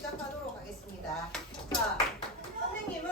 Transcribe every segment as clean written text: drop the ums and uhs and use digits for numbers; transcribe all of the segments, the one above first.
시작하도록 하겠습니다. 자, 선생님은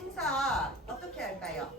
인사 어떻게 할까요?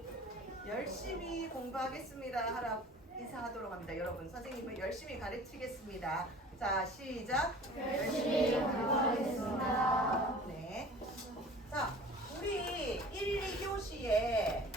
열심히 공부하겠습니다 하라 인사하도록 합니다. 여러분, 선생님은 열심히 가르치겠습니다. 자, 시작. 열심히 공부하겠습니다. 네. 자, 우리 1, 2교시에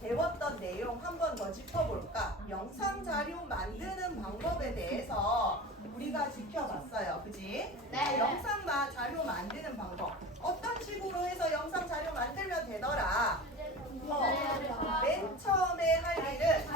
배웠던 내용 한 번 더 짚어볼까? 영상 자료 만드는 방법에 대해서 우리가 지켜봤어요. 그지? 네. 영상 자료 만드는 방법. 어떤 식으로 해서 영상 자료 만들면 되더라? 맨 처음에 할 일은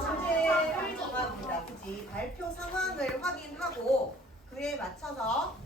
주제를 정합니다. 그지? 발표 상황을 확인하고 그에 맞춰서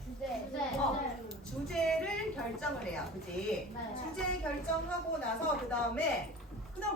주제를 결정을 해요. 그지? 네. 주제 결정하고 나서 그 다음에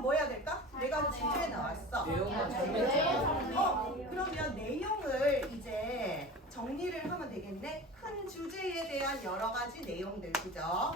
뭐 해야 될까? 내가 주제 나왔어. 내용만 정리해. 그러면 내용을 이제 정리를 하면 되겠네. 큰 주제에 대한 여러 가지 내용들, 그죠?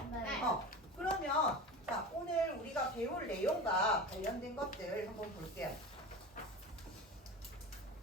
그러면 자, 오늘 우리가 배울 내용과 관련된 것들 한번 볼게요.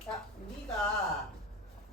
자, 우리가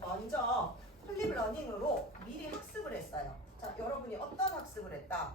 먼저 클립 러닝으로 미리 학습을 했어요. 자, 여러분이 어떤 학습을 했다?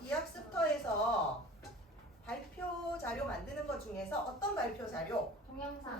이 학습터에서 발표 자료 만드는 것 중에서 어떤 발표 자료?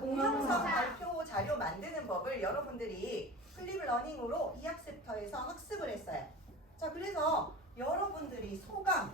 동영상 발표 자료 만드는 법을 여러분들이 클립 러닝으로 이 학습터에서 학습을 했어요. 자, 그래서 여러분들이 소감,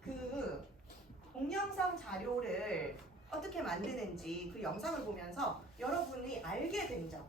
그 동영상 자료를 어떻게 만드는지 그 영상을 보면서 여러분이 알게 된 점,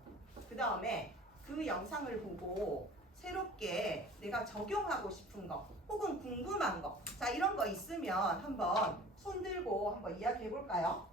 그 다음에 그 영상을 보고 새롭게 내가 적용하고 싶은 거 혹은 궁금한 거, 자, 이런 거 있으면 한번 손 들고 한번 이야기해 볼까요?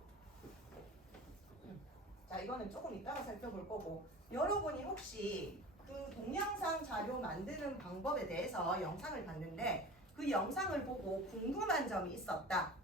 자, 이거는 조금 이따가 살펴볼 거고, 여러분이 혹시 그 동영상 자료 만드는 방법에 대해서 영상을 봤는데 그 영상을 보고 궁금한 점이 있었다,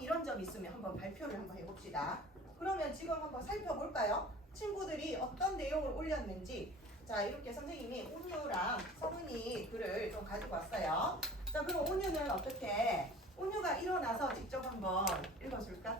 이런 점이 있으면 한번 발표를 한번 해봅시다. 그러면 지금 한번 살펴볼까요? 친구들이 어떤 내용을 올렸는지. 자, 이렇게 선생님이 온유랑 성은이 글을 좀 가지고 왔어요. 자, 그럼 온유는 어떻게? 온유가 일어나서 직접 한번 읽어줄까?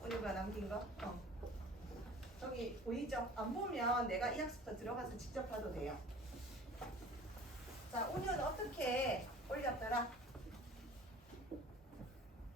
온유가 남긴 거? 저기 보이죠? 안 보면 내가 이 학습터 들어가서 직접 봐도 돼요. 자, 온유는 어떻게 올렸더라?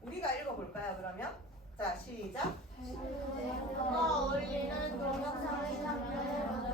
우리가 읽어볼까요, 그러면? 자, 시작. 어울리는 동영상의 장면을 먼저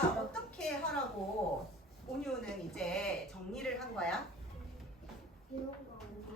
자, 어떻게 하라고 온유는 이제 정리를 한 거야?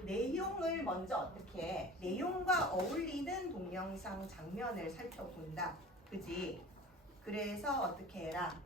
내용을 먼저 어떻게 해? 내용과 어울리는 동영상 장면을 살펴본다. 그지? 그래서 어떻게 해라?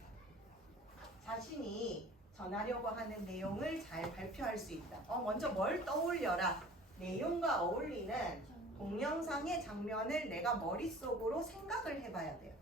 자신이 전하려고 하는 내용을 잘 발표할 수 있다. 먼저 뭘 떠올려라? 내용과 어울리는 동영상의 장면을 내가 머릿속으로 생각을 해봐야 돼요.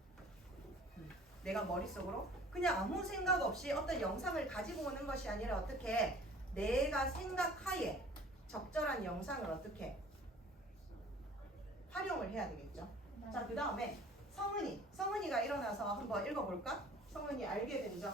내가 머릿속으로 그냥 아무 생각 없이 어떤 영상을 가지고 오는 것이 아니라 어떻게 내가 생각하에 적절한 영상을 어떻게 활용을 해야 되겠죠. 자, 그 다음에 성은이가 일어나서 한번 읽어볼까? 성은이 알게 된 점.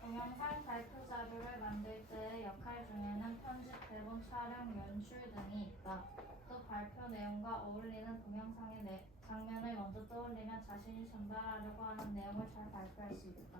동영상 발표 자료를 만들 때의 역할 중에는 편집, 대본 촬영, 연출 등이 있다. 또 발표 내용과 어울리는 동영상의 장면을 먼저 떠올리면 자신이 전달하려고 하는 내용을 잘 발표할 수 있다.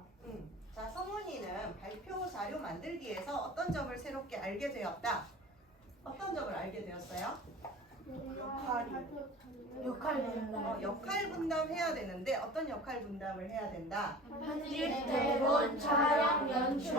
자, 성훈이는 발표 자료 만들기에서 어떤 점을 새롭게 알게 되었다? 어떤 점을 알게 되었어요? 역할 분담해야 되는데 어떤 역할 분담을 해야 된다? 편집, 대본, 촬영, 연출.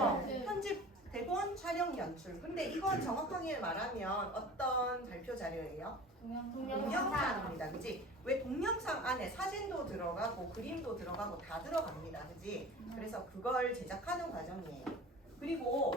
편집, 대본, 촬영, 연출. 근데 이건 정확하게 말하면 어떤 발표 자료예요? 동영상입니다. 그지? 왜 동영상 안에 사진도 들어가고 그림도 들어가고 다 들어갑니다. 그지? 그래서 그걸 제작하는 과정이에요. 그리고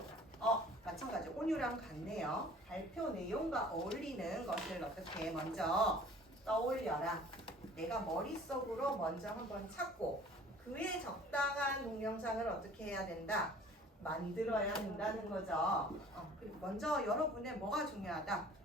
마찬가지 온유랑 같네요. 발표 내용과 어울리는 것을 어떻게 먼저 떠올려라. 내가 머릿속으로 먼저 한번 찾고 그에 적당한 동영상을 어떻게 해야 된다? 만들어야 된다는 거죠. 그리고 먼저 여러분의 뭐가 중요하다?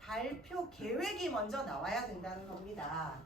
발표 계획이 먼저 나와야 된다는 겁니다.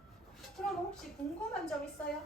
그럼 혹시 궁금한 점 있어요?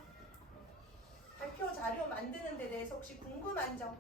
발표 자료 만드는 데 대해서 혹시 궁금한 점?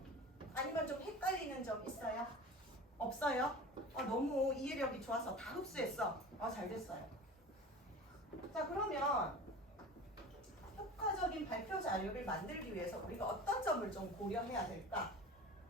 아니면 좀 헷갈리는 점 점 있어요? 없어요? 너무 이해력이 좋아서 다 흡수했어. 잘 됐어요. 자, 그러면 효과적인 발표 자료를 만들기 위해서 우리가 어떤 점을 좀 고려해야 될까?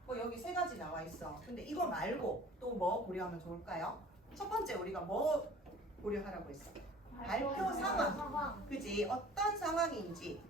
여기 세 가지 나와 있어. 근데 이거 말고 또 뭐 고려하면 좋을까요? 첫 번째 우리가 뭐 고려하라고 했어? 발표 상황. 그지? 어떤 상황인지,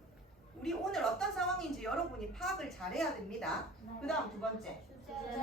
우리 오늘 어떤 상황인지 여러분이 파악을 잘해야 됩니다. 그 다음 두 번째,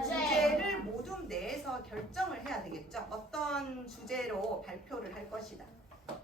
주제를 모둠 내에서 결정을 해야 되겠죠. 어떤 주제로 발표를 할 것이다.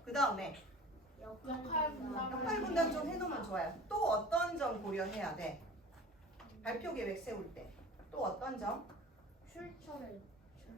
그 다음에 역할 분담 좀 해놓으면 좋아요. 또 어떤 점 고려해야 돼? 발표 계획 세울 때 또 어떤 점?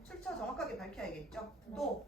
출처 정확하게 밝혀야겠죠. 또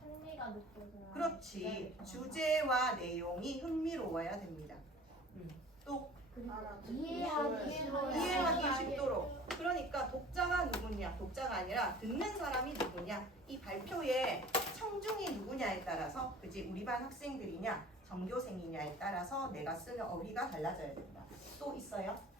흥미가 느껴져요. 그렇지. 주제와 내용이 흥미로워야 됩니다. 또 이해하기 쉽도록. 그러니까 독자가 누구냐, 독자가 아니라 듣는 사람이 누구냐, 이 발표의 청중이 누구냐에 따라서, 그지? 우리 반 학생들이냐, 전교생이냐에 따라서 내가 쓰는 어휘가 달라져야 된다. 또 있어요?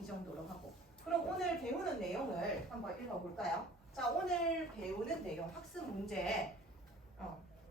이 정도로 하고. 그럼 오늘 배우는 내용을 한번 읽어볼까요? 자, 오늘 배우는 내용, 학습 문제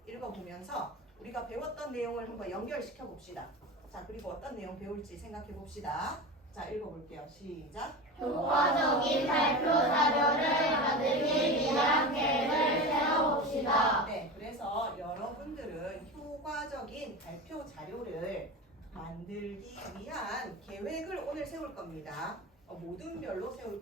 읽어보면서 우리가 배웠던 내용을 한번 연결시켜 봅시다. 자, 그리고 어떤 내용 배울지 생각해 봅시다. 자, 읽어볼게요. 시작. 효과적인 발표 자료를 만들기 위한 계획을 세워봅시다. 네, 그래서 여러분들은 효과적인 발표 자료를 만들기 위한 계획을 오늘 세울 겁니다. 모든 별로 세울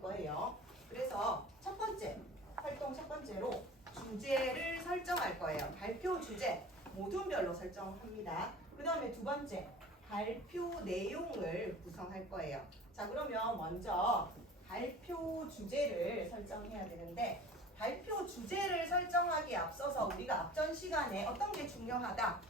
거예요. 그래서 첫 번째, 활동 첫 번째로 주제를 설정할 거예요. 발표 주제, 모든 별로 설정합니다. 그 다음에 두 번째, 발표 내용을 구성할 거예요. 자, 그러면 먼저 발표 주제를 설정해야 되는데, 발표 주제를 설정하기에 앞서서 우리가 앞전 시간에 어떤 게 중요하다?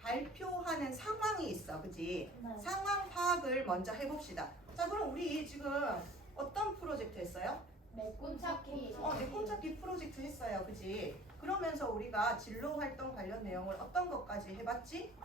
발표하는 상황이 있어, 그지? 네. 상황 파악을 먼저 해봅시다. 자, 그럼 우리 지금 어떤 프로젝트 했어요? 내 꿈찾기. 내 꿈찾기 프로젝트 했어요, 그지? 그러면서 우리가 진로 활동 관련 내용을 어떤 것까지 해봤지?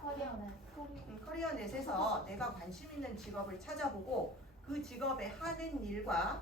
커리어넷에서 내가 관심 있는 직업을 찾아보고 그 직업에 하는 일과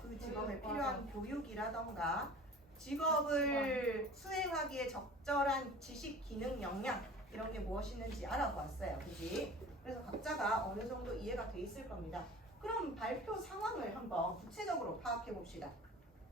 그 직업에 필요한 교육이라던가 직업을 수행하기에 적절한 지식, 기능, 역량 이런 게 무엇이 있는지 알아보았어요, 그지? 그래서 각자가 어느 정도 이해가 돼 있을 겁니다. 그럼 발표 상황을 한번 구체적으로 파악해 봅시다.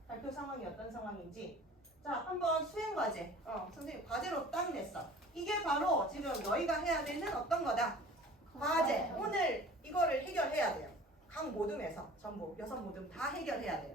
발표 상황이 어떤 상황인지. 자, 한번 수행 과제. 선생님 과제로 딱 냈어. 이게 바로 지금 너희가 해야 되는 어떤 거다? 과제. 오늘 이거를 해결해야 돼요. 각 모둠에서 전부 6모둠 다 해결해야 돼요.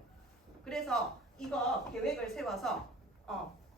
그래서 이거 계획을 세워서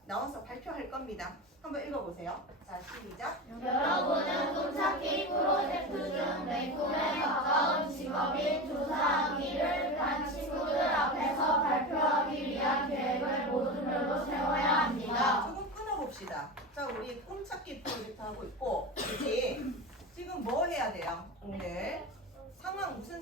나와서 발표할 겁니다. 한번 읽어보세요. 자, 시작. 여러분은 꿈찾기 프로젝트 중 내 꿈에 가까운 직업인 조사하기를 단 친구들 앞에서 발표하기 위한 계획을 모둠별로 세워야 합니다. 조금 끊어봅시다. 자, 우리 꿈찾기 프로젝트 하고 있고, 그치? 지금 뭐 해야 돼요? 오늘 상황 무슨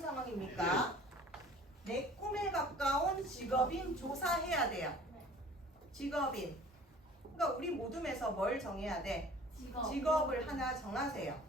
상황입니까? 내 꿈에 가까운 직업인 조사해야 돼요. 직업인. 그러니까 우리 모둠에서 뭘 정해야 돼? 직업을 하나 정하세요.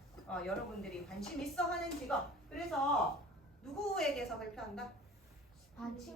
여러분들이 관심 있어 하는 직업. 그래서 누구에게서 발표한다?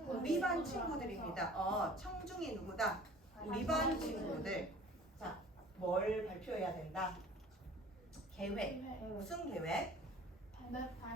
우리 반 친구들입니다. 청중이 누구다? 우리 반 친구들. 자, 뭘 발표해야 된다? 계획. 무슨 계획?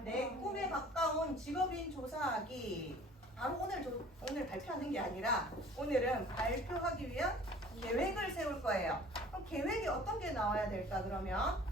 내 꿈에 가까운 직업인 조사하기. 바로 오늘 발표하는 게 아니라 오늘은 발표하기 위한 계획을 세울 거예요. 그럼 계획이 어떤 게 나와야 될까 그러면?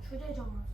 주제 정하기.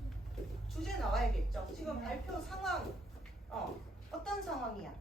주제 나와야겠죠. 지금 발표 상황 어떤 상황이야?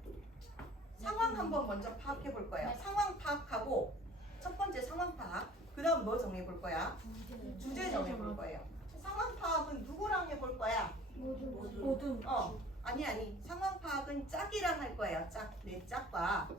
상황 한번 먼저 파악해 볼 거예요. 상황 파악하고 첫 번째 상황 파악. 그 다음 뭐 정해 볼 거야? 주제 정해 볼 거예요. 상황 파악은 누구랑 해볼 거야? 모둠. 아니. 상황 파악은 짝이랑 할 거예요. 내 짝과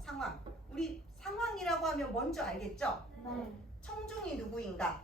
상황. 우리 상황이라고 하면 먼저 알겠죠? 네. 청중이 누구인가?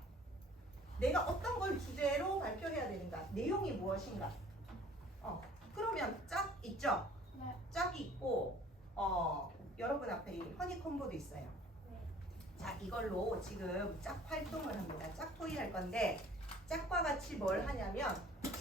내가 어떤 걸 주제로 발표해야 되는가? 내용이 무엇인가? 그러면 짝 있죠? 네. 짝이 있고 여러분 앞에 이 허니콤보도 있어요. 자, 이걸로 지금 짝 활동을 합니다. 짝 토의 할 건데 짝과 같이 뭘 하냐면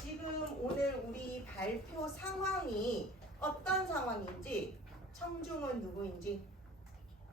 지금 오늘 우리 발표 상황이 어떤 상황인지, 청중은 누구인지,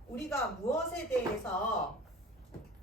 우리가 무엇에 대해서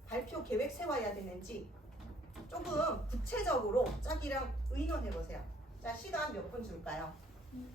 발표 계획 세워야 되는지 조금 구체적으로 짝이랑 의논해 보세요. 자, 시간 몇 분 줄까요?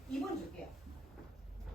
2분 줄게요.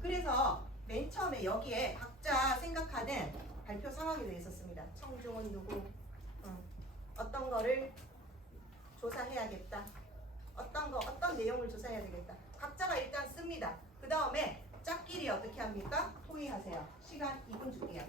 그래서 맨 처음에 여기에 각자 생각하는 발표 상황이 되어 있었습니다. 청중은 누구? 어떤 거를 조사해야겠다. 어떤 내용을 조사해야 되겠다. 각자가 일단 씁니다. 그 다음에 짝끼리 어떻게 합니까? 토의하세요. 시간 2분 줄게요.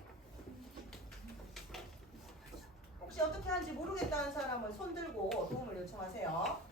혹시 어떻게 하는지 모르겠다는 사람은 손 들고 도움을 요청하세요.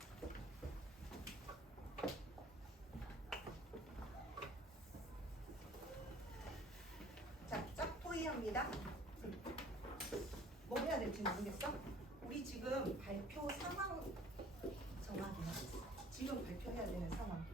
자, 짝토의합니다. 뭐 해야 될지 모르겠어? 우리 지금 발표 상황 정하기나 지금 발표해야 되는 상황.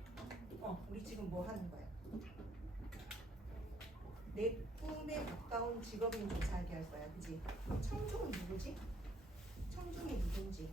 우리 지금 뭐 하는 거야? 내 꿈에 가까운 직업인 조사하기 할 거야, 그지? 청중은 누구지? 청중이 누군지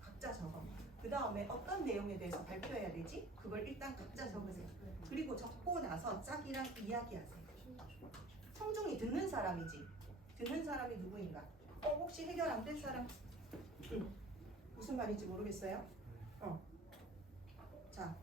각자 적어. 그 다음에 어떤 내용에 대해서 발표해야 되지? 그걸 일단 각자 적으세요. 그리고 적고 나서 짝이랑 이야기하세요. 청중이 듣는 사람이지. 듣는 사람이 누구인가? 혹시 해결 안 된 사람? 무슨 말인지 모르겠어요? 자,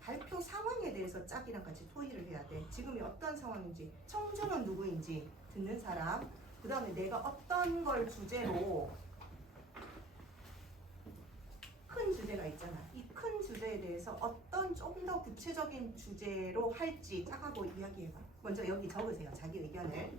발표 상황에 대해서 짝이랑 같이 토의를 해야 돼. 지금이 어떤 상황인지, 청중은 누구인지 듣는 사람, 그 다음에 내가 어떤 걸 주제로, 큰 주제가 있잖아. 이 큰 주제에 대해서 어떤 좀 더 구체적인 주제로 할지 짝하고 이야기해봐. 먼저 여기 적으세요. 자기 의견을.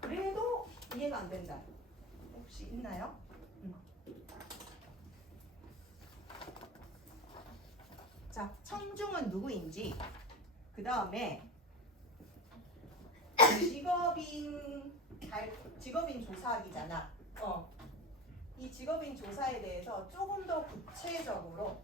그래도 이해가 안 된다. 혹시 있나요? 자, 청중은 누구인지, 그 다음에 직업인 조사하기잖아. 이 직업인 조사에 대해서 조금 더 구체적으로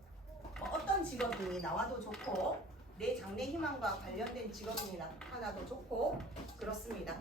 어떤 직업인이 나와도 좋고, 내 장래 희망과 관련된 직업인이 나타나도 좋고, 그렇습니다.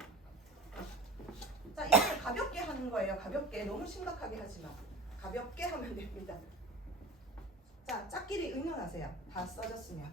자, 이거를 가볍게 하는 거예요. 가볍게. 너무 심각하게 하지 마. 가볍게 하면 됩니다. 자, 짝끼리 의논하세요. 다 써졌으면.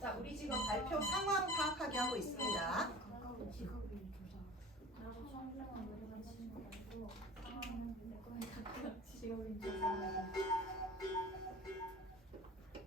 자, 우리 지금 발표 상황 파악하기 하고 있습니다.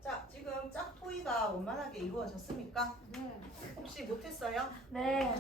자, 지금 짝 토의가 원만하게 이루어졌습니까? 네. 혹시 못했어요? 네.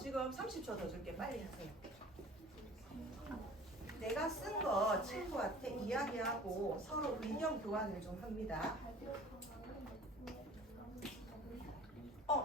지금 30초 더 줄게. 빨리 하세요. 내가 쓴 거 친구한테 이야기하고 서로 의견 교환을 좀 합니다.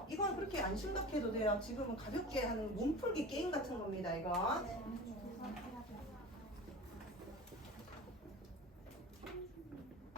이건 그렇게 안 심각해도 돼요. 지금은 가볍게 하는 몸풀기 게임 같은 겁니다, 이건.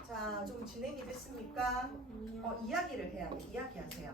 자, 좀 진행이 됐습니까? 이야기를 해야 돼. 이야기하세요.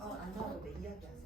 안 나와도 돼. 이야기하세요.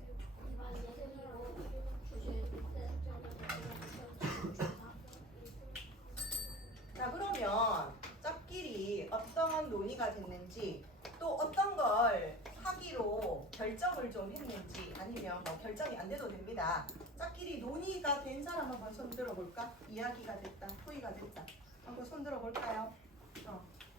자, 그러면 짝끼리 어떤 논의가 됐는지, 또 어떤 걸 하기로 결정을 좀 했는지, 아니면 뭐 결정이 안 돼도 됩니다. 짝끼리 논의가 된 사람 한번 손 들어볼까? 이야기가 됐다, 토의가 됐다. 한번 손 들어볼까요?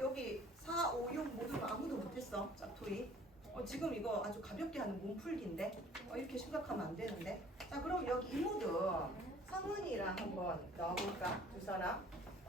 여기 4, 5, 6 모두 아무도 못했어. 짝토의. 지금 이거 아주 가볍게 하는 몸풀기인데 이렇게 심각하면 안 되는데. 자, 그럼 여기 이모드 성은이랑 한번 나와볼까? 두 사람.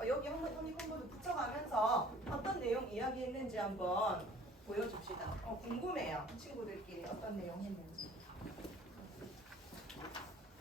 여기 한번 허니콤보드 붙여가면서 어떤 내용 이야기했는지 한번 보여줍시다. 궁금해요. 친구들끼리 어떤 내용 했는지.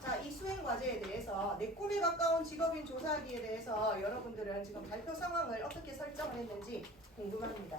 자, 이 수행 과제에 대해서 내 꿈에 가까운 직업인 조사하기에 대해서 여러분들은 지금 발표 상황을 어떻게 설정을 했는지 궁금합니다.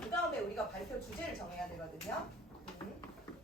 그 다음에 우리가 발표 주제를 정해야 되거든요.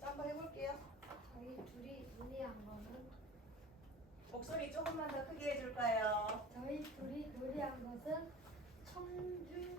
자, 한번 해볼게요. 저희 둘이 논의한 거는 목소리 조금만 더 크게 해줄까요? 저희 둘이 논의한 것은 청중들이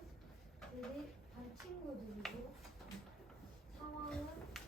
반 친구들이고 상황은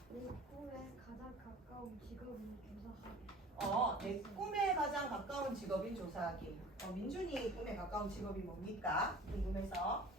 내 꿈에 가장 가까운 직업인 조사하기. 내 꿈에 가장 가까운 직업인 조사하기. 민준이 꿈에 가까운 직업이 뭡니까? 궁금해서.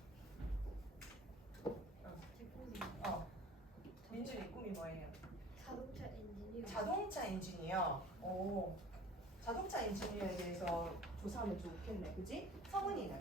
직업이 뭐예요? 자동차 엔지니어. 자동차 엔지니어. 오, 자동차 엔지니어에 대해서 조사하면 좋겠네, 그지? 성은이는?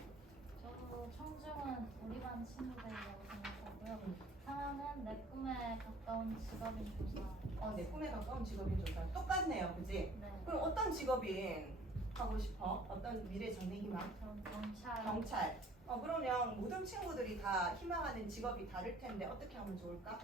저도 청중은 우리 반 친구들이라고 생각하고요. 상황은 내 꿈에 가까운 직업인 조사. 내 꿈에 가까운 직업인 조사. 똑같네요, 그지? 네. 그럼 어떤 직업인 하고 싶어? 어떤 미래 장래 희망? 전 경찰. 경찰. 그러면 모든 친구들이 다 희망하는 직업이 다를 텐데 어떻게 하면 좋을까?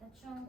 대충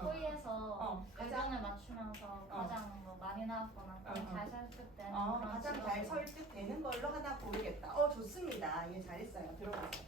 토의에서 의견을 맞추면서 가장 뭐 많이 나왔거나 잘 설득되는 그런 가장 직업으로. 잘 설득되는 걸로 하나 고르겠다. 좋습니다. 예, 잘했어요.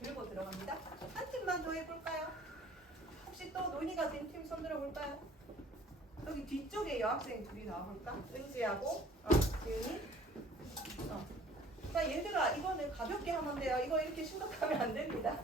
들고 들어갑니다. 한 팀만 더 해볼까요? 혹시 또 논의가 된 팀 손 들어볼까요? 여기 뒤쪽에 여학생 둘이 나와볼까? 은지하고 지은이. 자, 얘들아, 이거는 가볍게 하면 돼요. 이거 이렇게 심각하면 안 됩니다.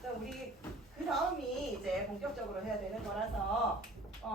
자, 우리 그 다음이 이제 본격적으로 해야 되는 거라서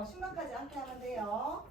심각하지 않게 하면 돼요.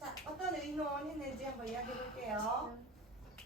자, 어떤 의논 했는지 한번 이야기해 볼게요.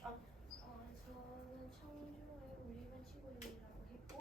저는 청중의 우리 반 친구들이라고 했고,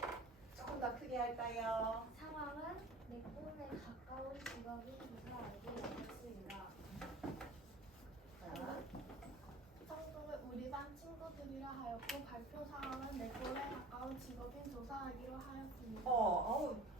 조금 더 크게 할까요? 상황은 내 꿈에 가까운 직업인 조사하기 했습니다. 자, 성동을 우리 반 친구들이라 하였고 발표 상황은 내 꿈에 가까운 직업인 조사하기로 하였습니다.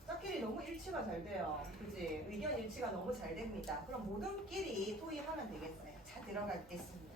짝끼리 너무 일치가 잘 돼요. 그지? 의견 일치가 너무 잘 됩니다. 그럼 모든끼리 토의하면 되겠어요. 자, 들어가겠습니다.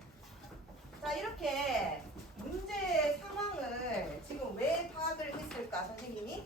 자, 이렇게 문제 상황을 지금 왜 파악을 했을까, 선생님이?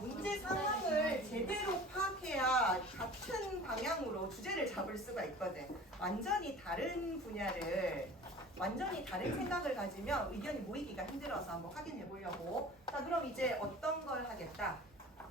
문제 상황을 제대로 파악해야 같은 방향으로 주제를 잡을 수가 있거든. 완전히 다른 분야를, 완전히 다른 생각을 가지면 의견이 모이기가 힘들어서 한번 확인해 보려고. 자, 그럼 이제 어떤 걸 하겠다?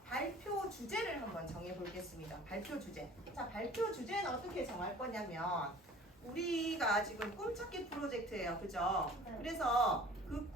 발표 주제를 한번 정해 보겠습니다. 발표 주제. 자, 발표 주제는 어떻게 정할 거냐면, 우리가 지금 꿈찾기 프로젝트예요. 그죠? 네. 그래서 그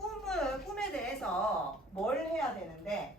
꿈에 대해서 뭘 해야 되는데,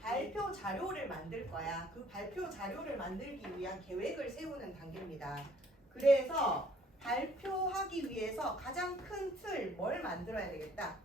발표 자료를 만들 거야. 그 발표 자료를 만들기 위한 계획을 세우는 단계입니다. 그래서 발표하기 위해서 가장 큰 틀 뭘 만들어야 되겠다?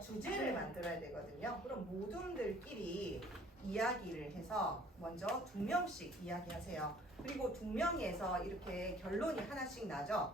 주제를 만들어야 되거든요. 그럼 모둠들끼리 이야기를 해서 먼저 2명씩 이야기하세요. 그리고 2명에서 이렇게 결론이 하나씩 나죠.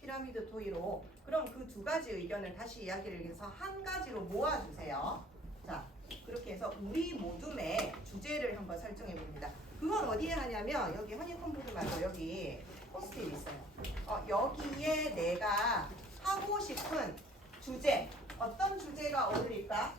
피라미드 토의로. 그럼 그 2가지 의견을 다시 이야기를 해서 한 가지로 모아주세요. 자, 그렇게 해서 우리 모둠의 주제를 한번 설정해 봅니다. 그건 어디에 하냐면 여기 허니콤보드 말고 여기 포스트잇 있어요. 여기에 내가 하고 싶은 주제, 어떤 주제가 어울릴까?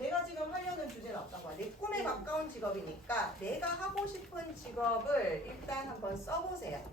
내가 지금 하려는 주제는 어떤 거야? 내 꿈에 가까운 직업이니까 내가 하고 싶은 직업을 일단 한번 써보세요.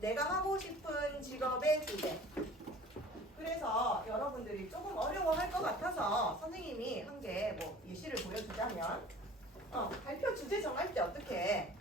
내가 하고 싶은 직업의 주제. 그래서 여러분들이 조금 어려워할 것 같아서 선생님이 한 게 뭐 예시를 보여주자면 발표 주제 정할 때 어떻게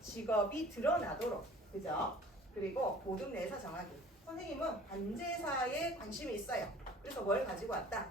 직업이 드러나도록, 그죠? 그리고 모둠 내에서 정하기. 선생님은 관제사에 관심이 있어요. 그래서 뭘 가지고 왔다?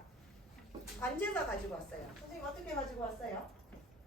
관제사 가지고 왔어요. 선생님 어떻게 가지고 왔어요?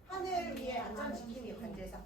하늘 위에 안전지킴이 관제사.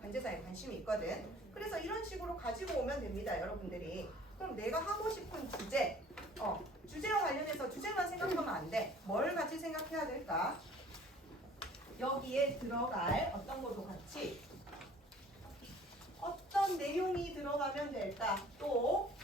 관제사에 관심이 있거든. 그래서 이런 식으로 가지고 오면 됩니다, 여러분들이. 그럼 내가 하고 싶은 주제, 주제와 관련해서 주제만 생각하면 안 돼. 뭘 같이 생각해야 될까? 여기에 들어갈 어떤 것도 같이 어떤 내용이 들어가면 될까? 또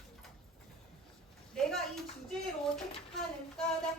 내가 이 주제로 택하는 까닭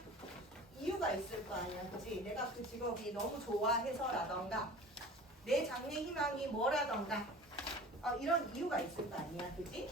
이유가 있을 거 아니야, 그치? 내가 그 직업이 너무 좋아해서라던가 내 장래 희망이 뭐라던가 이런 이유가 있을 거 아니야, 그치?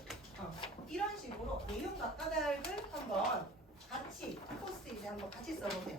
이런 식으로 내용과 까닭을 한번 같이 포스트잇에 한번 같이 써보세요.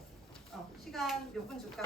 시간 몇 분 줄까?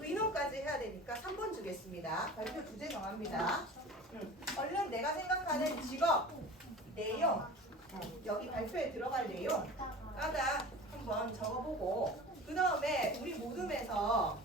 의논까지 해야 되니까 3분 주겠습니다. 발표 주제 정합니다. 얼른 내가 생각하는 직업, 내용, 여기 발표에 들어갈 내용, 까닭 한번 적어보고 그 다음에 우리 모둠에서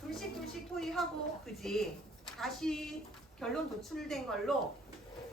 둘씩 토의하고 그지? 다시 결론 도출된 걸로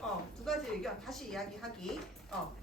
2가지 의견 다시 이야기하기.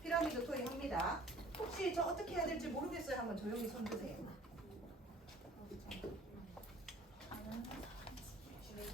피라미드 토의합니다. 혹시 저 어떻게 해야 될지 모르겠어요. 한번 조용히 손 드세요.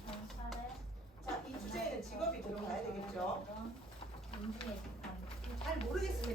경찰에 자, 이 주제에는 직업이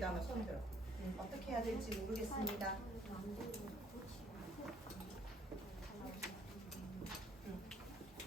다음에 손 들어. 어떻게 해야 될지 모르겠습니다.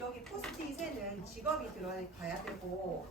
여기 포스트잇에는 직업이 들어가야 되고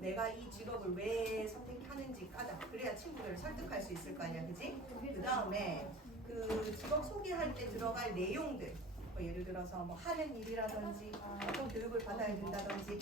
내가 이 직업을 왜 선택하는지 까자. 그래야 친구들을 설득할 수 있을 거 아니야, 그지? 그 다음에 그 직업 소개할 때 들어갈 내용들. 뭐 예를 들어서 뭐 하는 일이라든지 어떤 교육을 받아야 된다든지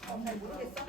잘 모르겠어?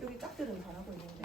여기 짝들은 잘하고 있는데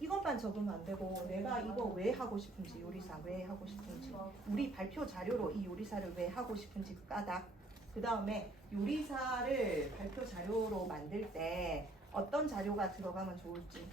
이것만 적으면 안 되고 내가 이거 왜 하고 싶은지 요리사 왜 하고 싶은지 우리 발표 자료로 이 요리사를 왜 하고 싶은지 까닥. 그 다음에 요리사를 발표 자료로 만들 때 어떤 자료가 들어가면 좋을지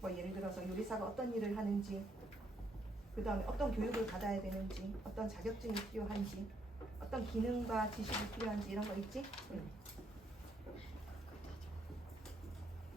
뭐 예를 들어서 요리사가 어떤 일을 하는지 그 다음에 어떤 교육을 받아야 되는지 어떤 자격증이 필요한지 어떤 기능과 지식이 필요한지 이런 거 있지?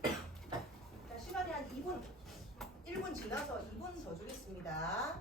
자, 시간이 한 2분 1분 지나서 2분 더 주겠습니다.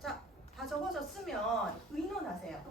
자, 다 적어졌으면 의논하세요.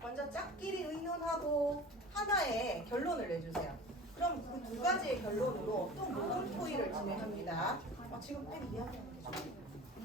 먼저 짝끼리 의논하고 하나의 결론을 내주세요. 그럼 그 두 가지의 결론으로 또 모금 토의를 진행합니다. 지금 pen 이야기하는 게 좋아요.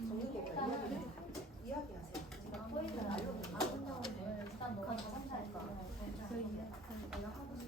적는 것보다 이야기하세요. 일단 너가 선택할 거야.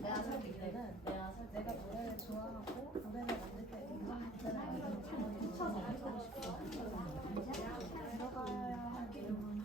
내가 설득 때는 내가 노래를 좋아하고 노래를 만들 때 이거 들어가야 할 기능은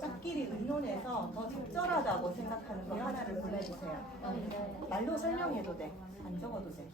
짝끼리 의논해서 더 적절하다고 생각하는 거 하나를 골라주세요. 말로 설명해도 돼. 안 적어도 돼.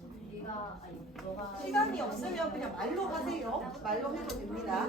시간이 없으면 그냥 말로 하세요. 말로 해도 됩니다.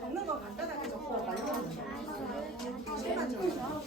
적는 건 간단하게 적고 말로 해도 돼요. 시간 적어요.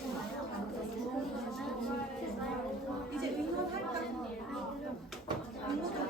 이제 의논할까?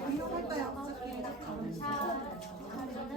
의논할까요? 짝끼리랑?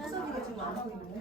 수업이가 지금 안 하고 있는데?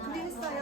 둘이 했어요.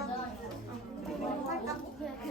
할까?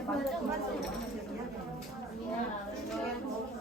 맞아, 맞아.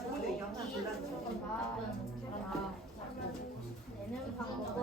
좋은 의견 하나 골라주세요. 내는 방법은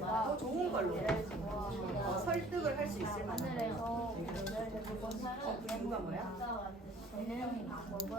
더 좋은 걸로. 설득을 할 수 있을 만한 거. 누가 뭐야? 내는 방법은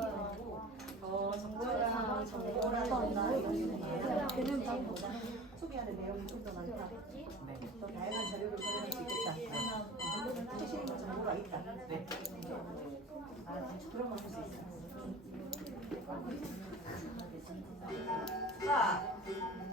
더 적절한 정보라든가 이런 거 소개하는 내용이 좀 더 많다. 더 다양한 자료를 활용할 수 있겠다. 최신 정보가 있다. 그런 걸 할 수 있어. 자,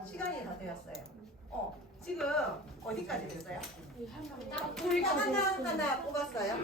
시간이 다 되었어요. 지금 어디까지 됐어요? 하나 뽑았어요?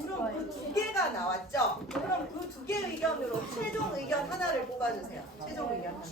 그럼 그 두 개가 나왔죠? 그럼 그 두 개 의견으로 최종 의견 하나를 뽑아주세요. 최종 의견 하나.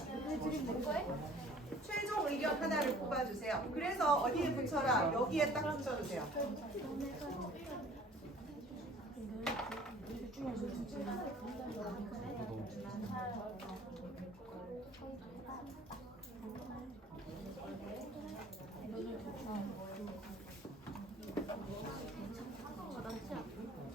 최종 의견 하나를 뽑아주세요. 그래서 어디에 붙여라? 여기에 딱 붙여주세요.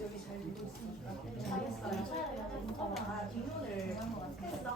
여기 잘 읽고 있으니까 잘했어요. 뒷론을 했어.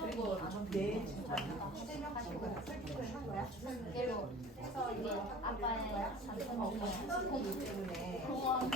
그리고 내 주제명 친구가 다 설득을 한 거야. 해서 이거 아빠의 거야. 선생님 때문에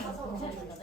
서서 해주거든.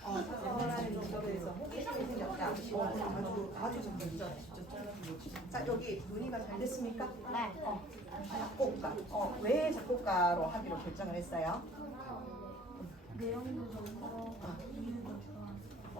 사람의 정답에서 호기심이 생겼다. 아주 적극적. 자, 여기 논의가 잘 됐습니까? 네. 작곡가. 왜 작곡가로 하기로 결정을 했어요? 내용도 좋고 이유도 좋아.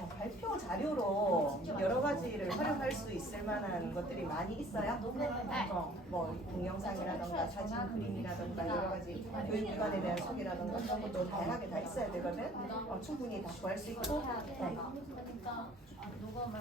발표 자료로 여러 가지를 활용할 수 있을 만한 것들이 많이 있어요. 뭐 동영상이라던가 사진, 그림이라던가 여러 가지 교육기관에 대한 소개라던가 그런 것도 다양하게 다 있어야 되거든. 충분히 다 구할 수 있고. 그러니까 녹음을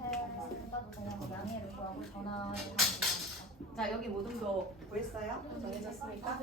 해봐도 되냐고 양해를 구하고 전화를 하는 자, 여기 모둠도 구했어요? 정해졌습니까?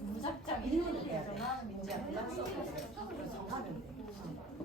무작정 일문을 해야 돼. 민지야, 무작성을 정하면 돼.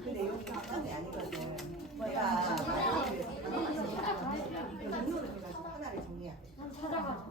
그 내용이 확정이 아니거든. 내가 말하기 위해서 문호를 가지고 하나를 정리해야 돼. 찾아가.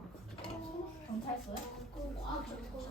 경찰서요?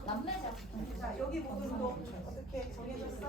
남매자. 자, 여기 부분도 어떻게 정해졌어?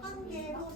한 개로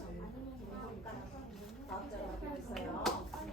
과학자가 되겠어요.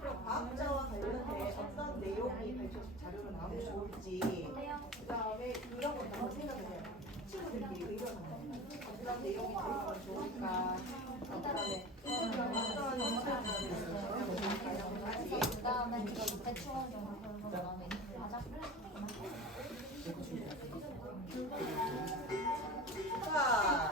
그럼 과학자와 관련된 어떤 내용이 발표식 자료로 나오면 좋을지, 그 다음에 이런 것도 한번 생각을 해요. 친구들끼리 의견하는 어떤 내용이 들어가면 좋을까, 그 다음에 어떤 정책을 정하면 좋을까 이런 것까지. 그 다음에 그거 대충 정도 그런 다음에 가자.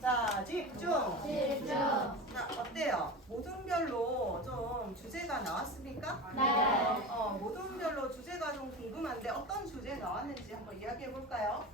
자, 집중. 집중. 자, 어때요? 모둠별로 좀 주제가 나왔습니까? 네. 모둠별로 주제가 좀 궁금한데 어떤 주제 나왔는지 한번 이야기해 볼까요?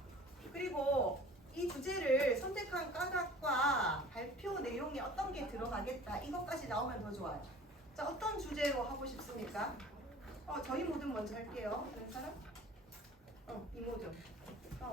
그리고 이 주제를 선택한 까닭과 발표 내용이 어떤 게 들어가겠다 이것까지 나오면 더 좋아요. 자, 어떤 주제로 하고 싶습니까? 저희 모둠 먼저 할게요. 다른 사람? 이모둠.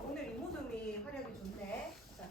오늘 이모둠이 활약이 좋네. 자,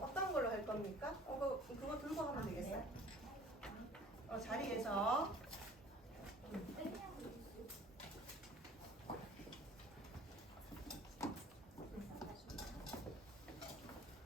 어떤 걸로 할 겁니까? 그거 들고 하면 되겠어요. 자리에서.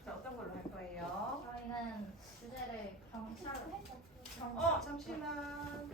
자, 어떤 걸로 할 거예요? 저희는 주제를 경찰로 해서 잠시만.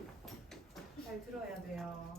잘 들어야 돼요.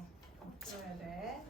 들어야 돼.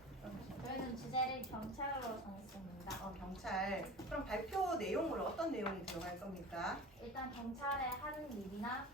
저희는 주제를 경찰로 정했습니다. 경찰. 그럼 발표 내용으로 어떤 내용이 들어갈 겁니까? 일단 경찰의 하는 일이나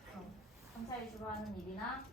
경찰이 주로 하는 일이나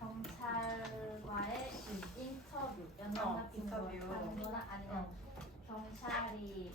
경찰과의 인터뷰, 연락 같은 인터뷰. 걸 하는 거나 아니면 경찰이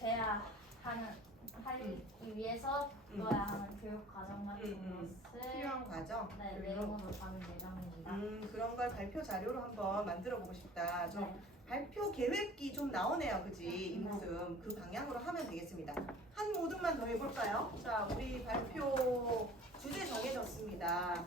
돼야 하기 위해서 넣어야 하는 교육 과정 같은 것을 필요한 과정. 네, 내용으로 담을 예정입니다. 그런 걸 발표 자료로 한번 만들어 보고 싶다. 좀 네. 발표 계획이 좀 나오네요. 그지? 이 모든 그 방향으로 하면 되겠습니다. 한 모둠만 더 해볼까요? 자, 우리 발표 주제 정해졌습니다.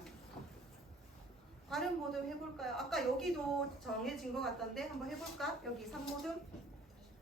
다른 모둠 해볼까요? 아까 여기도 정해진 것 같던데 한번 해볼까? 여기 3모둠?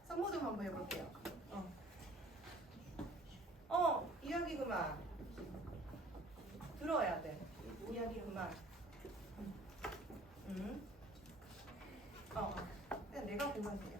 3모둠 한번 해볼게요. 이야기 그만. 들어야 돼. 이야기 그만. 그냥 내가 보면 돼요.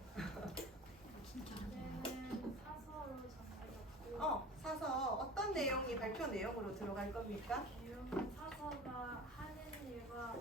주제는 사서로 정해졌고 사서 어떤 내용이 발표 내용으로 들어갈 겁니까? 내용은 사서가 하는 일과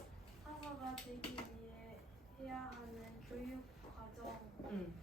사서가 되기 위해 해야 하는 교육 과정 음.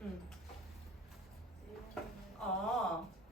내용을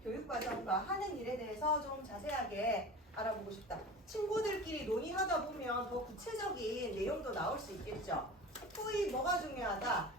교육과정과 하는 일에 대해서 좀 자세하게 알아보고 싶다. 친구들끼리 논의하다 보면 더 구체적인 내용도 나올 수 있겠죠. 토익 뭐가 중요하다?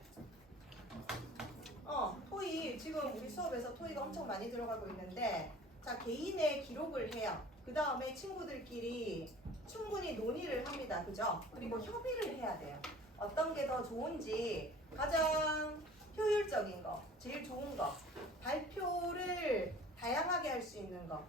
토익 지금 우리 수업에서 토익 엄청 많이 들어가고 있는데, 자, 개인의 기록을 해요. 그 다음에 친구들끼리 충분히 논의를 합니다. 그죠? 그리고 협의를 해야 돼요. 어떤 게 더 좋은지, 가장 효율적인 거, 제일 좋은 거, 발표를 다양하게 할 수 있는 거,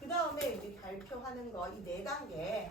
그 다음에 우리 발표하는 거, 이 4단계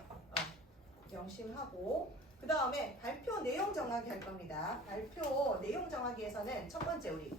명심하고, 그 다음에 발표 내용 정하기 할 겁니다. 발표 내용 정하기에서는 첫 번째 우리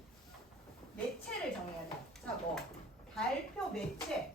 매체를 정해야 돼요. 자, 발표 매체.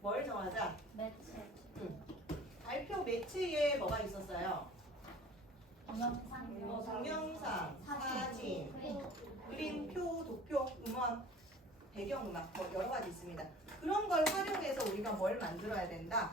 뭘 정하자? 매체, 발표 매체에 뭐가 있었어요? 동영상, 동영상, 사진, 그림, 표, 도표, 음원, 배경음악 여러 가지 있습니다. 그런 걸 활용해서 우리가 뭘 만들어야 된다?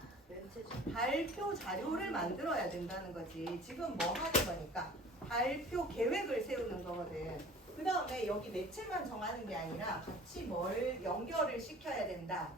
발표 자료를 만들어야 된다는 거지. 지금 뭐 하는 거니까? 발표 계획을 세우는 거거든. 그 다음에 여기 매체만 정하는 게 아니라 같이 뭘 연결을 시켜야 된다.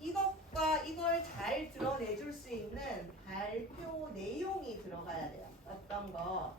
이것과 이걸 잘 드러내줄 수 있는 발표 내용이 들어가야 돼요. 어떤 거?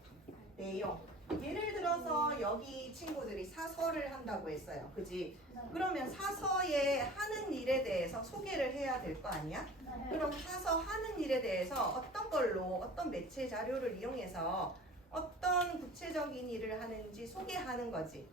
내용. 예를 들어서 여기 친구들이 사서를 한다고 했어요. 그지? 그러면 사서에 하는 일에 대해서 소개를 해야 될 거 아니야? 그럼 사서 하는 일에 대해서 어떤 걸로, 어떤 매체 자료를 이용해서 어떤 구체적인 일을 하는지 소개하는 거지.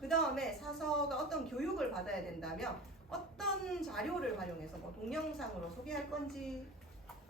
그 다음에 사서가 어떤 교육을 받아야 된다면 어떤 자료를 활용해서 동영상으로 소개할 건지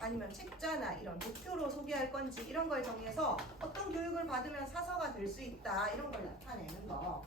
아니면 책자나 이런 도표로 소개할 건지 이런 걸 정해서 어떤 교육을 받으면 사서가 될 수 있다 이런 걸 나타내는 거.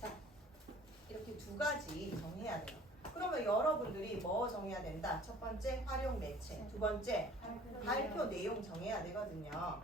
자, 이렇게 두 가지 정해야 돼요. 그러면 여러분들이 뭐 정해야 된다? 첫 번째 활용 매체, 두 번째 발표 내용 정해야 되거든요.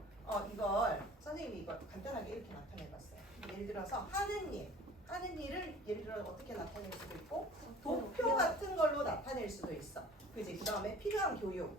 이걸 선생님이 이걸 간단하게 이렇게 나타내봤어요. 예를 들어서 하는 일을 예를 들어 어떻게 나타낼 수도 있고 도표 같은 걸로 나타낼 수도 있어. 그지? 그 다음에 필요한 교육,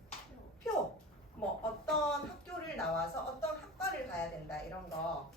표, 뭐 어떤 학교를 나와서 어떤 학과를 가야 된다 이런 거.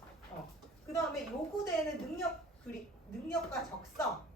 그 다음에 요구되는 능력과 적성,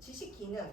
지식 기능,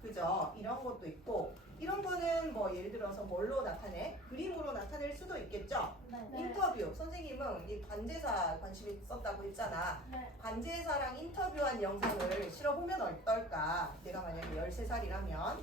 그죠? 이런 것도 있고 이런 거는 뭐 예를 들어서 뭘로 나타내? 그림으로 나타낼 수도 있겠죠? 인터뷰, 선생님은 이 관제사 관심 있었다고 했잖아. 관제사랑 인터뷰한 영상을 실어보면 어떨까? 내가 만약에 13살이라면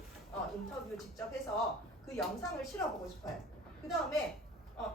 인터뷰 직접 해서 그 영상을 실어보고 싶어요. 그 다음에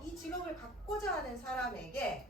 이 직업을 갖고자 하는 사람에게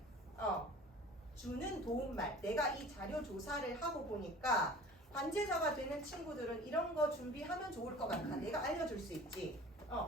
주는 도움말, 내가 이 자료 조사를 하고 보니까 관제자가 되는 친구들은 이런 거 준비하면 좋을 것 같아. 내가 알려줄 수 있지.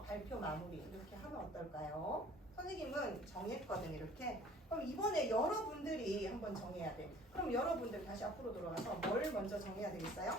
발표 마무리 이렇게 하면 어떨까요? 선생님은 정했거든 이렇게. 그럼 이번에 여러분들이 한번 정해야 돼. 그럼 여러분들 다시 앞으로 돌아가서 뭘 먼저 정해야 되겠어요?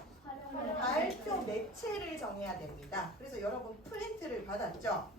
발표 매체를 정해야 됩니다. 그래서 여러분 프린트를 받았죠?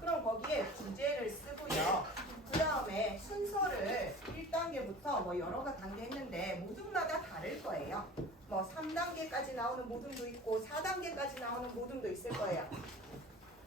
그럼 거기에 주제를 쓰고요. 그 다음에 순서를 1단계부터 뭐 여러 단계 했는데 모둠마다 다를 거예요. 뭐 3단계까지 나오는 모둠도 있고 4단계까지 나오는 모둠도 있을 거예요.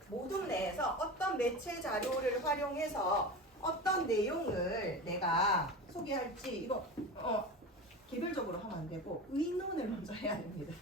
모둠 내에서 어떤 매체 자료를 활용해서 어떤 내용을 내가 소개할지 이거 개별적으로 하면 안 되고 의논을 먼저 해야 됩니다.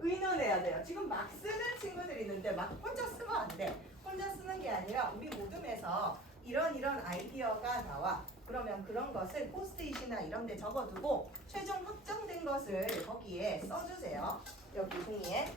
의논해야 돼요. 지금 막 쓰는 친구들이 있는데 막 혼자 쓰면 안 돼. 혼자 쓰는 게 아니라 우리 모둠에서 이런 아이디어가 나와. 그러면 그런 것을 포스트잇이나 이런 데 적어두고 최종 확정된 것을 거기에 써주세요. 여기 종이에.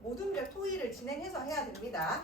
모둠별 토의를 진행해서 해야 됩니다.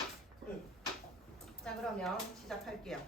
자 그러면 시작할게요.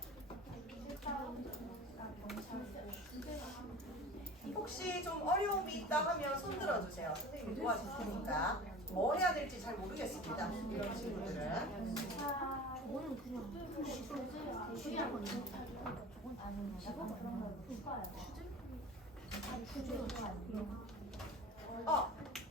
혹시 좀 어려움이 있다 하면 손 들어주세요. 선생님이 도와줄 테니까. 뭐 해야 될지 잘 모르겠습니다. 이런 친구들은.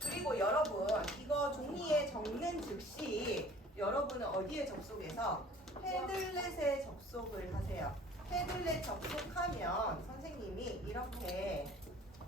그리고 여러분 이거 종이에 적는 즉시 여러분은 어디에 접속해서 패들렛에 접속을 하세요. 패들렛 접속하면 선생님이 이렇게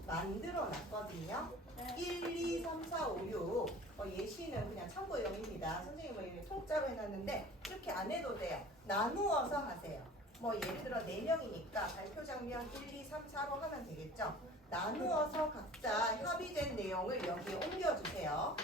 만들어 놨거든요. 1, 2, 3, 4, 5, 6 예시는 그냥 참고용입니다. 선생님은 이렇게 통짜로 해놨는데 이렇게 안 해도 돼요. 나누어서 하세요. 뭐 예를 들어 4명이니까 발표 장면 1, 2, 3, 4로 하면 되겠죠. 나누어서 각자 협의된 내용을 여기에 옮겨주세요.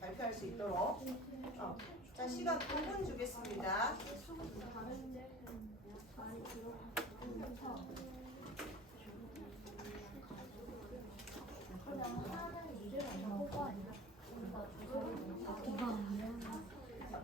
발표할 수 있도록. 자 시간 5분 주겠습니다.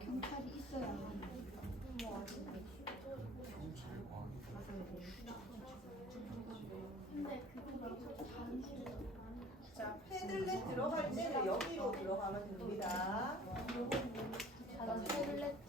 경찰이 있어야 자 패들렛 들어갈 때는 여기로 들어가면 됩니다.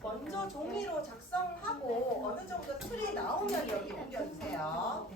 먼저 종이로 작성하고 어느 정도 틀이 나오면 여기 옮겨주세요.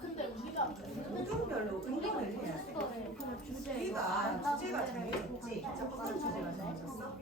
근데 우리가 모둠별로 의논을 해야 돼. 우리가 주제가 정해졌지. 자, 어떤 주제가 정해졌어?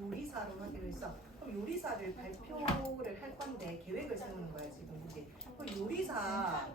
요리사로 하기로 했어. 그럼 요리사를 발표를 할 건데 계획을 세우는 거야 지금, 그지? 그럼 요리사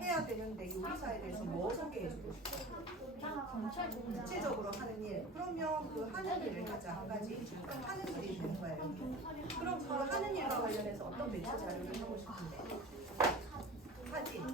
해야 되는데 요리사에 대해서 뭐 소개해주고 싶어? 구체적으로 하는 일. 그러면 그 하는 일을 하자 한 가지. 그럼 하는 일이 되는 거야 여기. 그럼 그 하는 일과 관련해서 어떤 매체 자료를 하고 싶은데? 사진,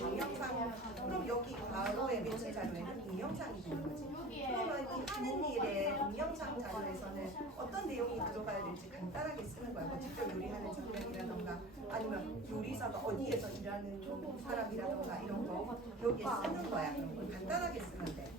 동영상. 그럼 여기 과거의 매체 자료에는 동영상이 되는 거지. 그러면 이 하는 일의 동영상 자료에서는 어떤 내용이 들어가야 될지 간단하게 쓰는 거야. 뭐 직접 요리하는 장면이라던가 아니면 요리사가 어디에서 일하는 사람이라던가 이런 거 여기에 쓰는 거야. 그런 거 간단하게 쓰면 돼.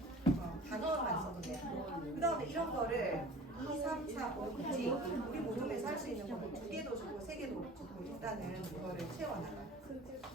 단어만 써도 돼. 그 다음에 이런 거를 2, 3, 4, 5 있지. 우리 모둠에서 할 수 있는 거는 2개도 주고 3개도 주고 일단은 그거를 채워나가.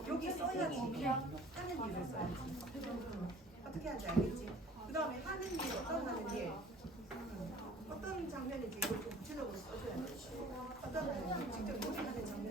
여기 써야지. 하는 일을 써야지. 어떻게 하는지 알겠지? 그 다음에 하는 일, 어떤 하는 일, 어떤 장면인지 이걸 좀 구체적으로 써줘야 돼. 어떤 하는 일, 직접 요리하는 장면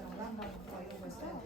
있다던가 이런 거 있어요.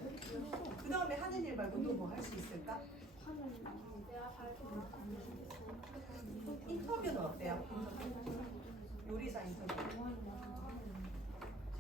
그 다음에 하는 일 말고 또 뭐 할 수 있을까? 인터뷰는 어때요? 요리사 인터뷰.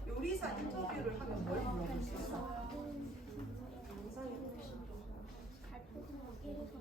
요리사 인터뷰를 하면 뭘 물어볼 수 있어?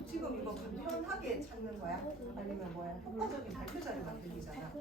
지금 이거 불편하게 찾는 거야? 아니면 뭐야? 효과적인 발표 자료 만들기잖아.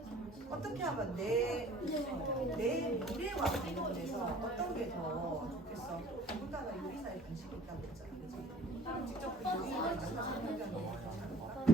어떻게 하면 내 미래와 관련돼서 어떤 게 더 좋겠어? 더군다나 요리사에 관심이 있다고 했잖아, 그치? 그럼 직접 그 요리사를 만나서 인터뷰하는 거 괜찮을까?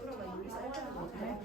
그러면 요리사 일하는 거 어때?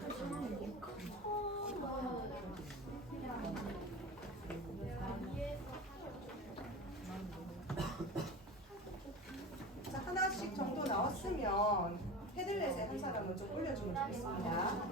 자, 하나씩 정도 나왔으면 패들렛에 한 사람은 좀 올려주면 좋겠습니다.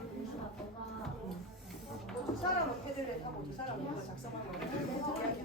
두 사람은 패들렛하고 두 사람은 이거 작성하면 이야기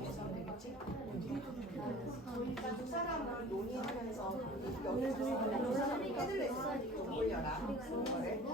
해서는 되겠지? 자, 두 사람은 논의하면서 여기 작성하면 두 사람은 패들렛에 좀 올려라. 이거를.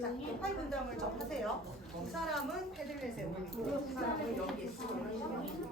자, 파이 분담을 좀 하세요. 두 사람은 패들렛에 올리고 두 사람은 여기에 쓰고 이런 식으로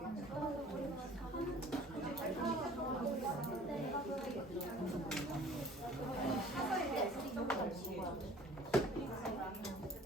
사사에 대해서 써보는 게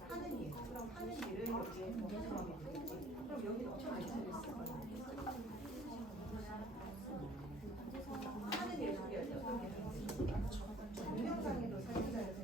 하는 일. 그럼 하는 일은 여기에 동영상이 되겠지. 그럼 여기는 어떻게 패들렛을 하는 일 소리할 때 어떤 게 되는지. 동영상에도 사진자를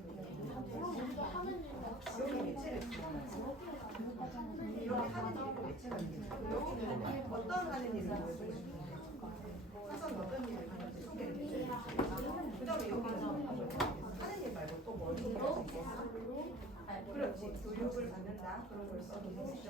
여기 매체를 여기 하는 일도 매체가 있겠죠. 여기는 어떤 하는 일을 보여주고 싶은데 사선 어떤 일을 하는지 소개를 해줘야 그 다음에 여기는 하는 일 말고 또 뭘 소개할 수 있겠어? 그렇지. 교육을 받는다. 그런 걸 써도 되겠죠.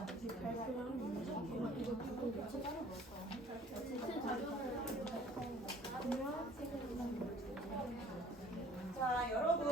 자, 여러분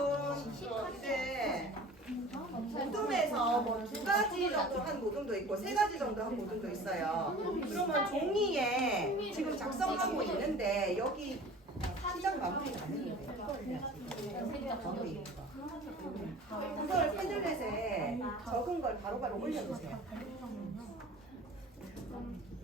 이제 모둠에서 뭐 2가지 정도 한 모둠도 있고 3가지 정도 한 모둠도 있어요. 그러면 종이에 지금 작성하고 있는데 여기 시작 마무리가 안 했는데 그걸 패들렛에 적은 걸 바로바로 올려주세요.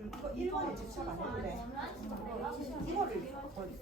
이거 1번에 집착 안 해도 돼. 이거를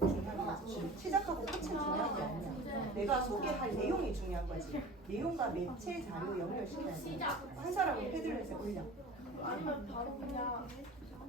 중요한 거지. 시작하고 끝은 중요한 게 아니야. 내가 소개할 내용이 중요한 거지. 내용과 매체 자료 연결시켜야 돼. 한 사람은 패들렛에 올려. 아니면 바로 그냥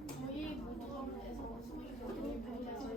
저희 무덤에서 소리 배려서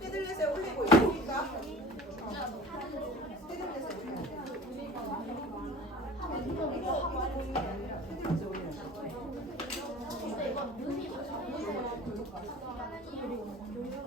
패들렛에 올리고 있으니까 패들렛에 올려야 돼. 이거 보는 게 아니라 패들렛에 올려야 돼.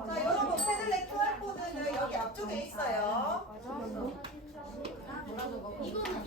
자, 여러분 패들렛 QR코드는 여기 앞쪽에 있어요. 이거는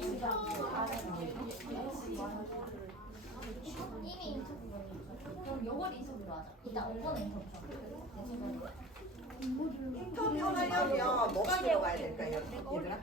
인터뷰 이미 인터뷰. 그럼 요걸 인터뷰로 하자. 이따 5번 인터뷰. 인터뷰 하려면 뭐가 들어가야 될까요, 얘들아?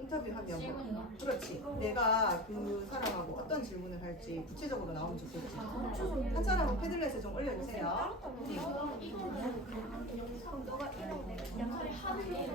인터뷰하면 뭐? 그렇지. 내가 그 사람하고 어떤 질문을 할지 구체적으로 나오면 좋겠지. 한 사람은 패들렛에 좀 올려주세요.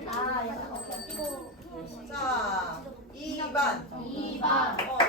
아, 약간 이거 자, 2반.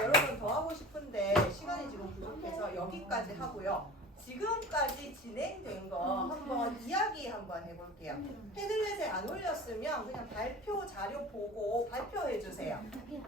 여러분 더 하고 싶은데 시간이 지금 부족해서 여기까지 하고요. 지금까지 진행된 거 한번 이야기 한번 해볼게요. 패들렛에 안 올렸으면 그냥 발표 자료 보고 발표해 주세요.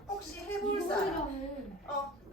혹시 해볼 사람?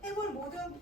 해볼 모든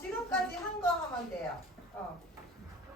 지금까지 한 거 하면 돼요.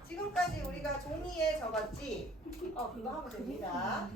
지금까지 우리가 종이에 적었지? 그거 하면 됩니다.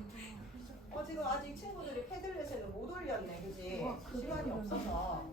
지금 아직 친구들이 패들렛에는 못 올렸네, 그지? 시간이 없어서.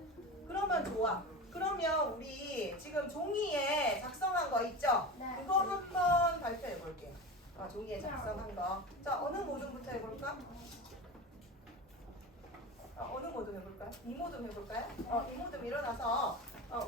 그러면 좋아. 그러면 우리 지금 종이에 작성한 거 있죠? 그거 한번 발표해 볼게요. 종이에 작성한 거. 자, 어느 모둠부터 해볼까? 어느 모둠 해볼까요? 이 모둠 해볼까요? 이 모둠 일어나서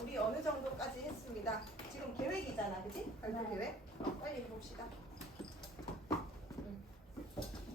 우리 어느 정도까지 했습니다. 지금 계획이잖아, 그지? 발표 계획. 빨리 해봅시다.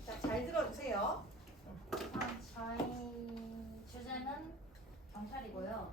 자, 잘 들어주세요. 저희 주제는 경찰이고요.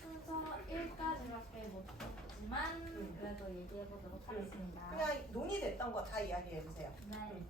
순서 1까지밖에 못 했지만 그래도 얘기해보도록 하겠습니다. 그냥 논의됐던 거 다 이야기해 주세요. 네.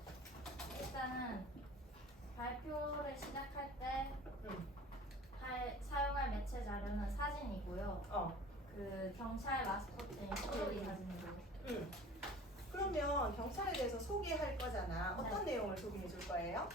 일단은 발표를 시작할 때 매체 자료는 사진이고요. 그 경찰 마스코트인 시리 사진이고. 그러면 경찰에 대해서 소개할 거잖아. 어떤 내용을 소개해 줄 거예요?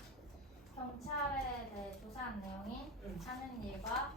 경찰에 대해 조사한 내용인 하는 일과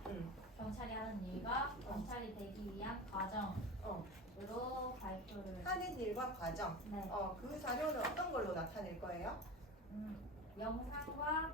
경찰이 하는 일과 경찰이 되기 위한 과정으로 발표를. 하는 일과 과정. 네. 그 자료는 어떤 걸로 나타낼 거예요? 영상과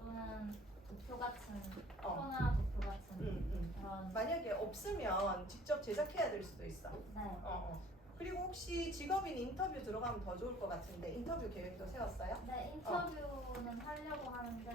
또는 도표 같은 표나 도표 같은 그런. 만약에 없으면 직접 제작해야 될 수도 있어. 네. 그리고 혹시 직업인 인터뷰 들어가면 더 좋을 것 같은데 인터뷰 계획도 세웠어요? 네, 인터뷰는 하려고 하는데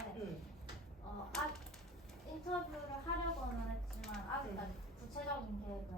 인터뷰를 하려고는 했지만 아직까지 구체적인 계획은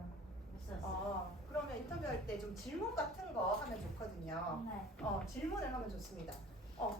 못 세웠어요. 그러면 인터뷰할 때 좀 질문 같은 거 하면 좋거든요. 네. 질문을 하면 좋습니다.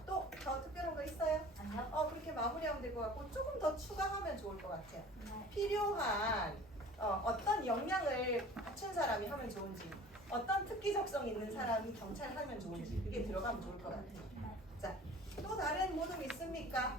또 더 특별한 거 있어요? 아니요. 그렇게 마무리하면 될 것 같고 조금 더 추가하면 좋을 것 같아요. 네. 필요한 어떤 역량을 갖춘 사람이 하면 좋은지, 어떤 특기적성 있는 사람이 경찰 하면 좋은지 그게 들어가면 좋을 것 같아요. 자, 또 다른 모둠 있습니까?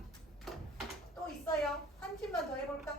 또 있어요? 한 팀만 더 해볼까?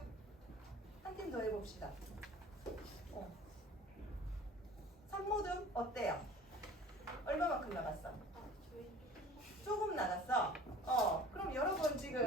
한 팀 더 해봅시다. 선모둠 어때요? 얼마만큼 나갔어? 조금 나갔어? 그럼 여러분 지금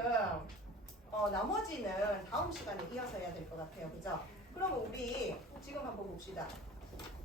나머지는 다음 시간에 이어서 해야 될 것 같아요. 그죠? 그러면 우리 지금 한번 봅시다.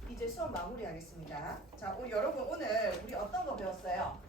이제 수업 마무리하겠습니다. 자, 여러분 오늘 우리 어떤 거 배웠어요?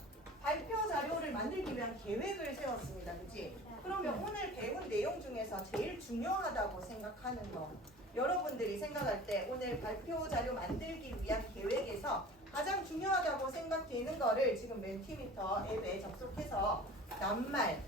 발표 자료를 만들기 위한 계획을 세웠습니다. 그치? 그러면 오늘 배운 내용 중에서 제일 중요하다고 생각하는 거, 여러분들이 생각할 때 오늘 발표 자료 만들기 위한 계획에서 가장 중요하다고 생각되는 거를 지금 멘티미터 앱에 접속해서 낱말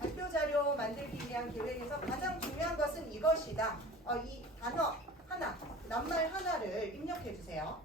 발표 자료 만들기 위한 계획에서 가장 중요한 것은 이것이다. 이 단어 하나, 낱말 하나를 입력해 주세요.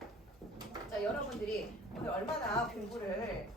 자, 여러분들이 오늘 얼마나 공부를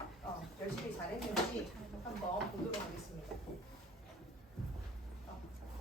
열심히 잘했는지 한번 보도록 하겠습니다.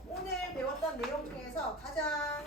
오늘 배웠던 내용 중에서 가장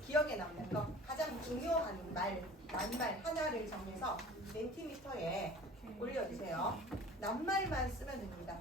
기억에 남는 거, 가장 중요한 낱말 하나를 정해서 멘티미터에 올려주세요. 낱말만 쓰면 됩니다.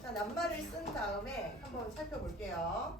자, 낱말을 쓴 다음에 한번 살펴볼게요.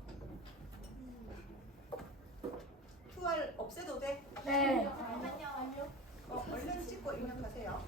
QR 없애도 돼? 네. 얼른 찍고 입력하세요.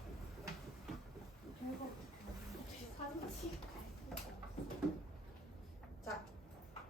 자,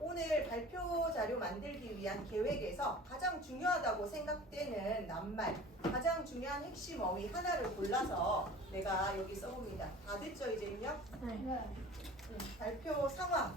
오늘 발표 자료 만들기 위한 계획에서 가장 중요하다고 생각되는 낱말, 가장 중요한 핵심 어휘 하나를 골라서 내가 여기 써봅니다. 다 됐죠? 이제 입력? 네. 발표 상황,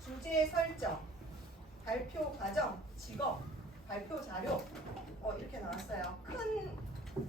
주제 설정, 발표 과정, 직업, 발표 자료 이렇게 나왔어요.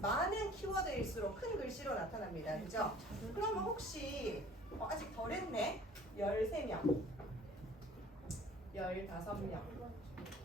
많은 키워드일수록 큰 글씨로 나타납니다. 그죠? 그러면 혹시 아직 덜 했네? 13명, 15명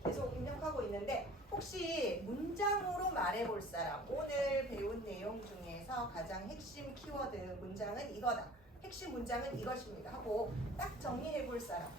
계속 입력하고 있는데 혹시 문장으로 말해볼 사람, 오늘 배운 내용 중에서 가장 핵심 키워드 문장은 이거다, 핵심 문장은 이것입니다 하고 딱 정리해볼 사람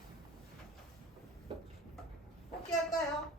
뽑기 할까요?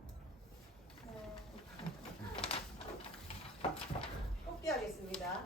뽑기 하겠습니다.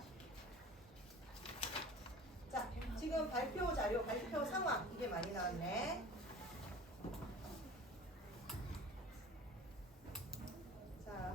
자, 지금 발표 자료, 발표 상황 이게 많이 나왔네. 자,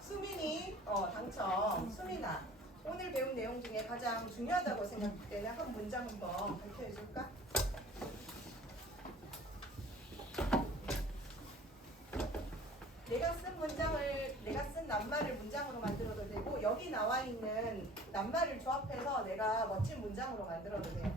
수민이 당첨. 수민아, 오늘 배운 내용 중에 가장 중요하다고 생각되는 한 문장 한번 발표해줄까? 내가 쓴 낱말을 문장으로 만들어도 되고 여기 나와 있는 낱말을 조합해서 내가 멋진 문장으로 만들어도 돼요.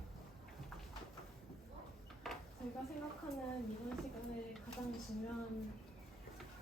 제가 생각하는 이번 시간에 가장 중요한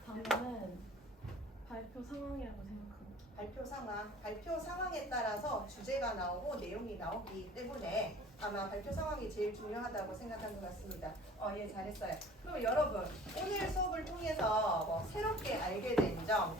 단어는 발표 상황이라고 생각합니다. 발표 상황, 발표 상황에 따라서 주제가 나오고 내용이 나오기 때문에 아마 발표 상황이 제일 중요하다고 생각한 것 같습니다. 예, 잘했어요. 그럼 여러분, 오늘 수업을 통해서 새롭게 알게 된 점,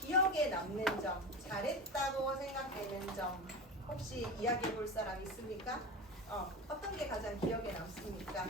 기억에 남는 점, 잘했다고 생각되는 점 혹시 이야기해 볼 사람 있습니까? 어떤 게 가장 기억에 남습니까?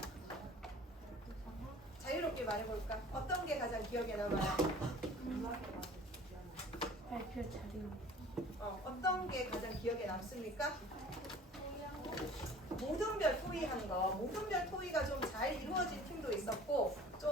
자유롭게 말해볼까? 어떤 게 가장 기억에 남아요? 발표 자료. 어떤 게 가장 기억에 남습니까? 모든별 토의한 거. 모든별 토의가 좀 잘 이루어진 팀도 있었고 좀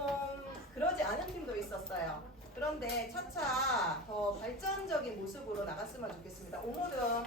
그러지 않은 팀도 있었어요. 그런데 차차 더 발전적인 모습으로 나갔으면 좋겠습니다. 오모등.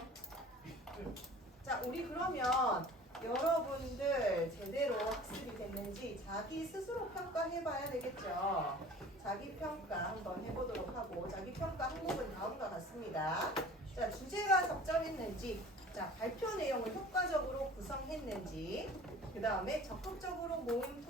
자, 우리 그러면 여러분들 제대로 학습이 됐는지 자기 스스로 평가해봐야 되겠죠. 자기 평가 한번 해보도록 하고 자기 평가 항목은 다음과 같습니다. 자, 주제가 적절했는지, 자, 발표 내용을 효과적으로 구성했는지, 그 다음에 적극적으로 모든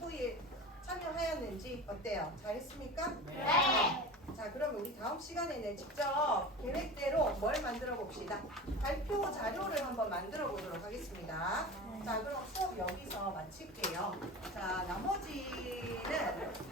토의에 참여하였는지 어때요? 잘했습니까? 네. 자, 그럼 우리 다음 시간에는 직접 계획대로 뭘 만들어 봅시다. 발표 자료를 한번 만들어 보도록 하겠습니다. 자, 그럼 수업 여기서 마칠게요. 자, 나머지는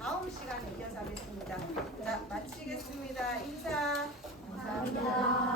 다음 시간에 이어서 하겠습니다. 자, 마치겠습니다. 인사. 감사합니다.